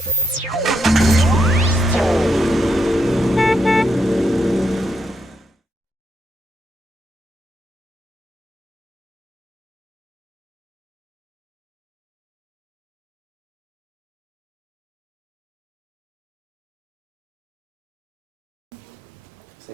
Say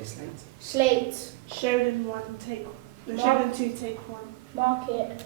slate. Slate. Sheridan 1, take 1. Sheridan 2, take 1. Mark it.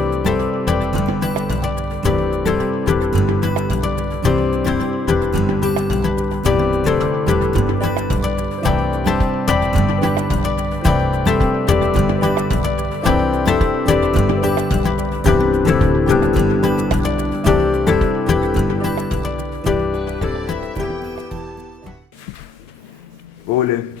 Rolling.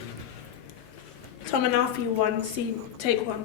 Tom and Alfie 1, C, take 1.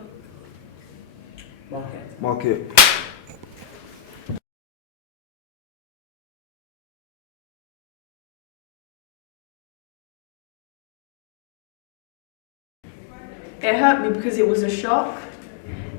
Mark it. Mark it. It hurt me because it was a shock.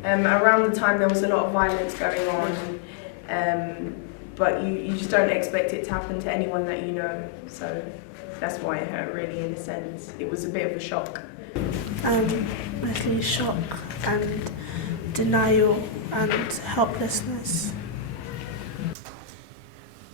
Around the time there was a lot of violence going on, but you just don't expect it to happen to anyone that you know, so that's why it hurt really, in a sense. It was a bit of a shock. Mostly shock and denial and helplessness.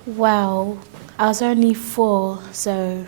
Well, I was only 4, so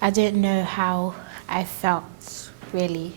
I didn't know how I felt, really.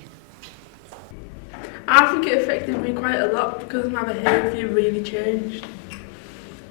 I think it affected me quite a lot because my behaviour really changed.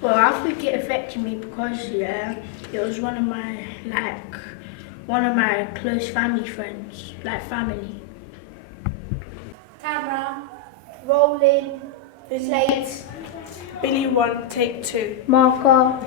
Well, I think it affected me because it was one of my close family friends, like family. Camera, rolling, slate, Billy 1, take 2. marker,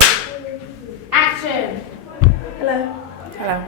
action. Hello. Hello.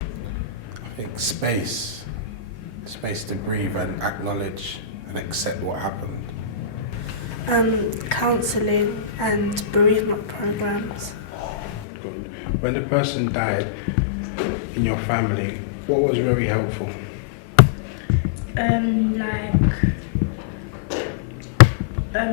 I think space to breathe and acknowledge and accept what happened. Counselling and bereavement programs. When the person died in your family, what was very helpful?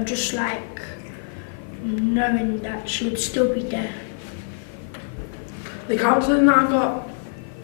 Just like knowing that she would still be there. The counselling that I got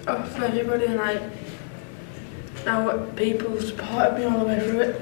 of everybody, and like now people supported me all the way through it.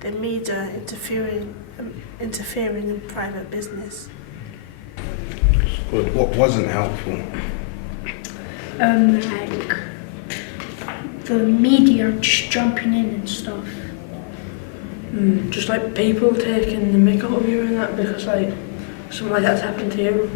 The media interfering in private business. Good. What wasn't helpful? Like the media just jumping in and stuff. Just like people taking the mick out of you and that because like something like that's happened to you.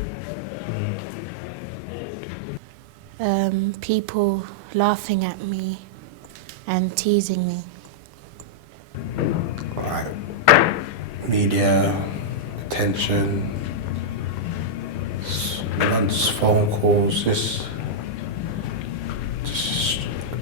People laughing at me and teasing me. Like media, attention, just phone calls, just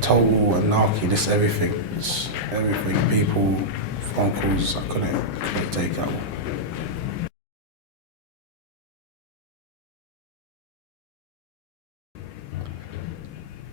total anarchy, just everything. Just everything. People, phone calls, I couldn't take out.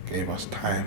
Gave us time,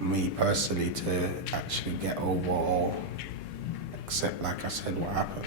me personally, to actually get over or accept, like I said, what happened.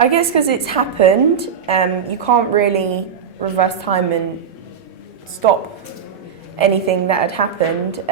I guess because it's happened, you can't really reverse time and stop anything that had happened.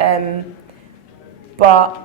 But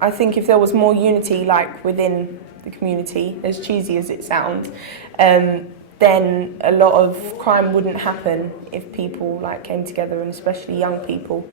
I think if there was more unity, like within the community, as cheesy as it sounds, then a lot of crime wouldn't happen if people like came together, and especially young people.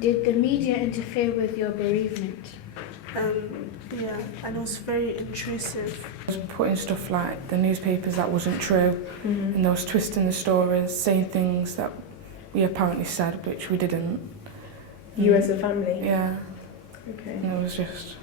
Did the media interfere with your bereavement? Yeah, and it was very intrusive. I was putting stuff like the newspapers that wasn't true, and they was twisting the stories, saying things that we apparently said, which we didn't. You as a family? Yeah, Okay. and it was just...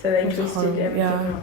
So they It was twisted horrible, everything yeah. up.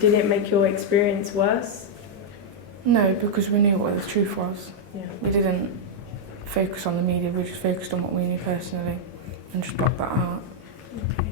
Did it make your experience worse? No, because we knew what the truth was. Yeah. We didn't focus on the media, we just focused on what we knew personally and just blocked that out. Okay.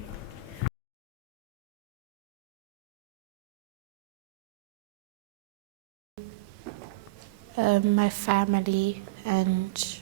My family and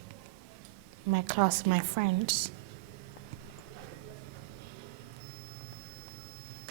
my class and my friends.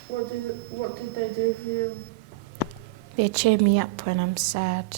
What did they do for you? They cheer me up when I'm sad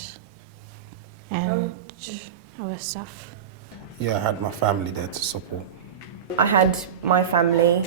and other stuff. Yeah, I had my family there to support. I had my family,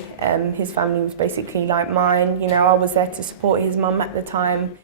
his family was basically like mine. You know, I was there to support his mum at the time.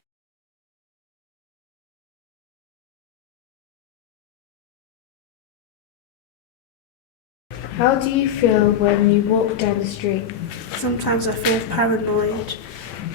How do you feel when you walk down the street? Sometimes I feel paranoid,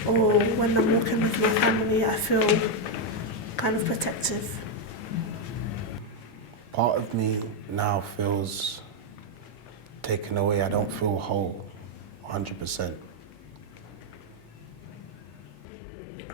or when I'm walking with my family, I feel kind of protective. Part of me now feels taken away. I don't feel whole, 100%.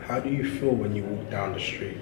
How do you feel when you walk down the street?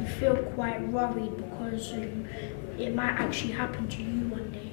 You feel quite worried because it might actually happen to you one day.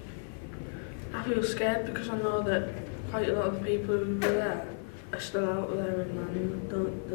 I feel scared because I know that quite a lot of the people who were there are still out there and don't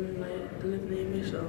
live near me, so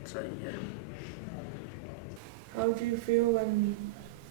it's like, yeah. How do you feel when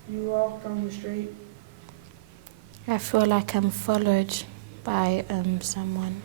you walk down the street? I feel like I'm followed by someone.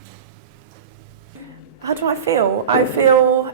How do I feel? I feel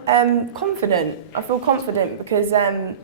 confident. I feel confident because I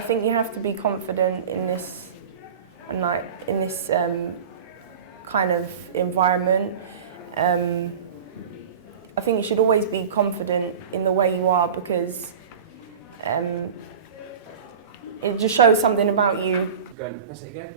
think you have to be confident in this, kind of environment. I think you should always be confident in the way you are because it just shows something about you. Go and press it again.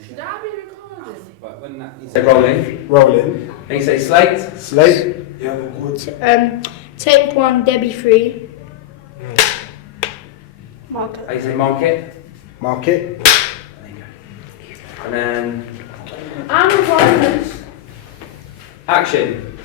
Should I be recording? Right, when that, you say rolling. Rolling. Then you say slate. Slate. Yeah, good. Take 1, Debbie 3. Mark How you say mark it. Mark it. There you go. And then I'm recording this. action.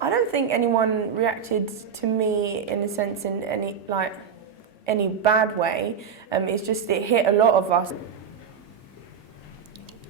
I don't think anyone reacted to me in a sense in any bad way. It's just it hit a lot of us.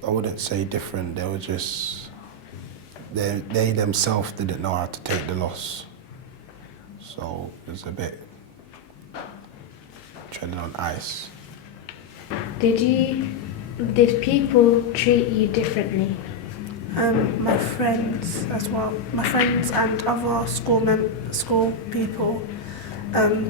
I wouldn't say different, they were just, they themselves didn't know how to take the loss. So it was a bit treading on ice. Did people treat you differently? my friends as well. My friends and other school people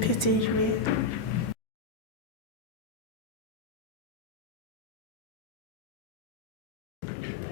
pitied me.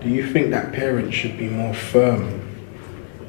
Do you think that parents should be more firm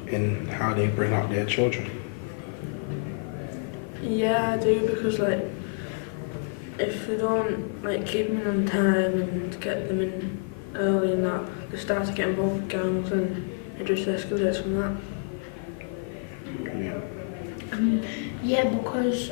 in how they bring up their children? Yeah, I do, because like if they don't like keep them on time and get them in early and that, they start to get involved with gangs and it just escalates from that. Yeah. Yeah, because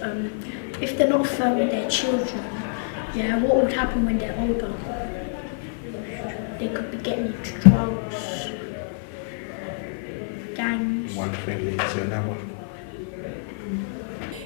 if they're not firm with their children, yeah, what would happen when they're older? They could be getting into drugs, gangs. One thing leads to another.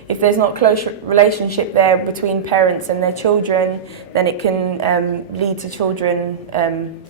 If there's not close relationship there between parents and their children, then it can lead to children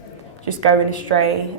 just going astray,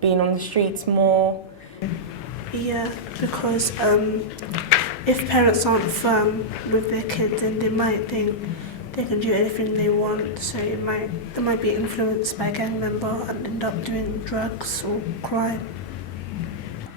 being on the streets more. Yeah, because if parents aren't firm with their kids, then they might think they can do anything they want. So they might be influenced by a gang member and end up doing drugs or crime.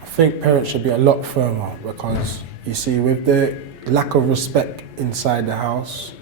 I think parents should be a lot firmer because, you see, with the lack of respect inside the house,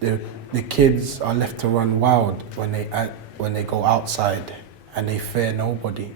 the kids are left to run wild when they go outside and they fear nobody.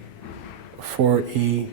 Authority,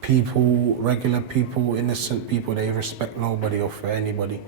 people, regular people, innocent people, they respect nobody or fear anybody.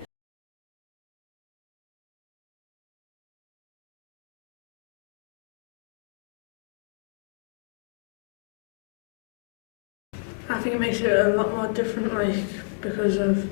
I think it makes it a lot more different, like, because of,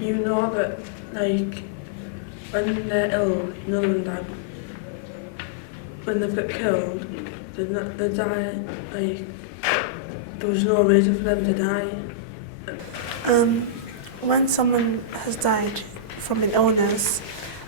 you know that, like, when they're ill, you know them that when they've got killed, they die, like, there was no reason for them to die. When someone has died from an illness,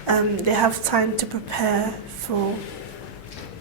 they have time to prepare for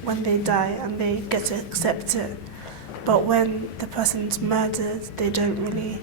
when they die and they get to accept it. But when the person's murdered, they don't really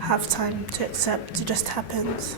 have time to accept, it just happens.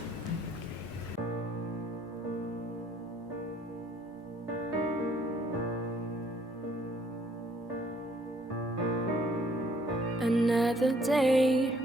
Another day,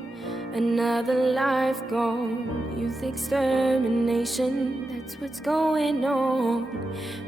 another life gone. Youth extermination, that's what's going on.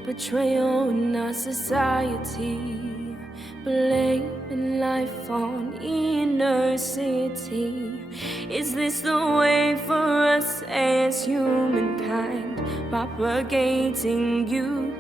Betrayal in our society, blaming life on inner city. Is this the way for us as humankind? Propagating youth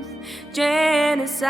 genocide.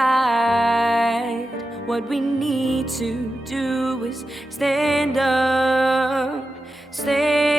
What we need to do is stand up. Stand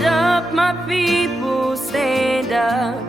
up, my people, stand up.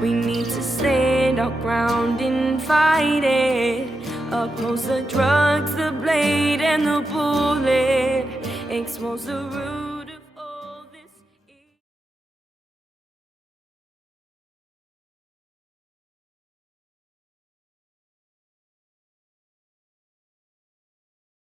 We need to stand our ground and fight it. Oppose the drugs, the blade, and the bullet. Expose the root.